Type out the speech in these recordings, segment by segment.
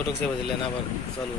ওটুক সেবা দিলেন আবার চালু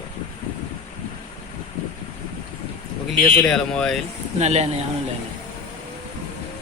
ওকে নিয়ে চলে গেল মোবাইল না লেয় নাই এখন লেয় নাই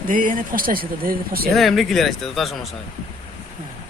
দেখি এনে ফার্স্ট আসছে তো দেখি ফার্স্ট এখানে এমনি ক্লিয়ার আসছে তো তার সমস্যা নেই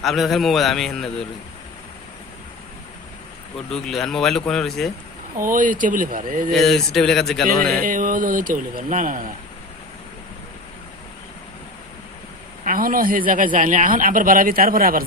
আপনি খালি মোবাইল আমি এখানে ধরি ও ঢুকলো আর মোবাইলটা কোনে রয়েছে ওই টেবিলে পার এই যে টেবিলের কাছে গেল না ওই টেবিলে পার না না না এখনো সেই জায়গায় যায়নি এখন আবার বাড়াবি তারপরে আবার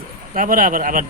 আবার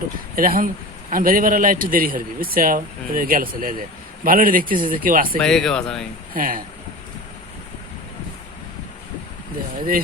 এখন আমি বেরিয়ে বেড়ালে একটু দেরি করবি বুঝছো গেল চলে যায় ভালো করে দেখতেছে যে কেউ আসছে বাইরে কেউ আসে নাই হ্যাঁ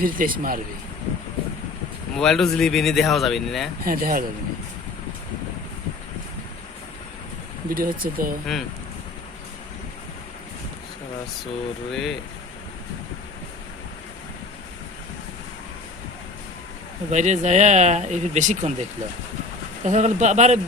ফিরতে এসে মারবি মোবাইলটা জিলিবি নি দেখাও যাবে না হ্যাঁ দেখা যাবে না ভিডিও হচ্ছে তো সরাসরি বাইরে যায় এই বেশিক্ষণ দেখলো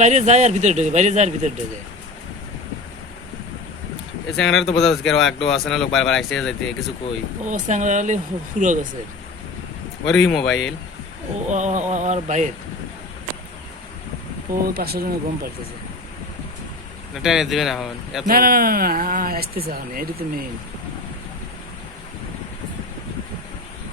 বাইরে যায় আর ভিতরে ঢোকে বাইরে যায় আর ভিতরে ঢোকে এই চ্যাংড়ার তো বোঝা যাচ্ছে কেউ একটু আসে না লোক বারবার আসতে যাইতে কিছু কই ও চ্যাংড়া হলে হুড়ো গেছে ওরই মোবাইল ও আর বাইরে ও 500 জনের গম পাড়তেছে না টেনে দিবে না এখন না না না না আসতেছে এখন এটা তো মেইন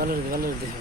ভালো দেখো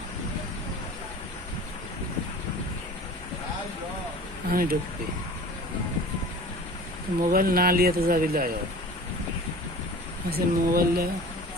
আমি ঢুকবি মোবাইল না লিয়ে তো যাবি আচ্ছা মোবাইলটা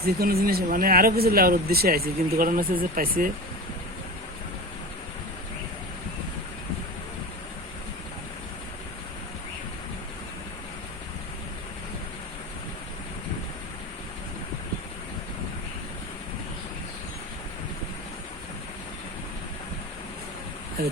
যে কোনো জিনিস মানে আরো কিছু লেওয়ার উদ্দেশ্যে আইছি কিন্তু ঘটনা হচ্ছে যে পাইছে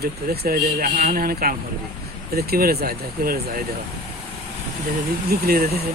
ঢুকতে দেখছে হানে কাম করবি কিভাবে যায় দেখো কিভাবে যায় দেখো লুকলে দেখে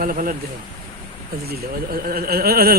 ভালো দেখো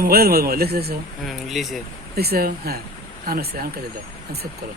মোবাইল দেখছো লিছে দেখছো হ্যাঁ আনছে আনকারে দাও সেভ করো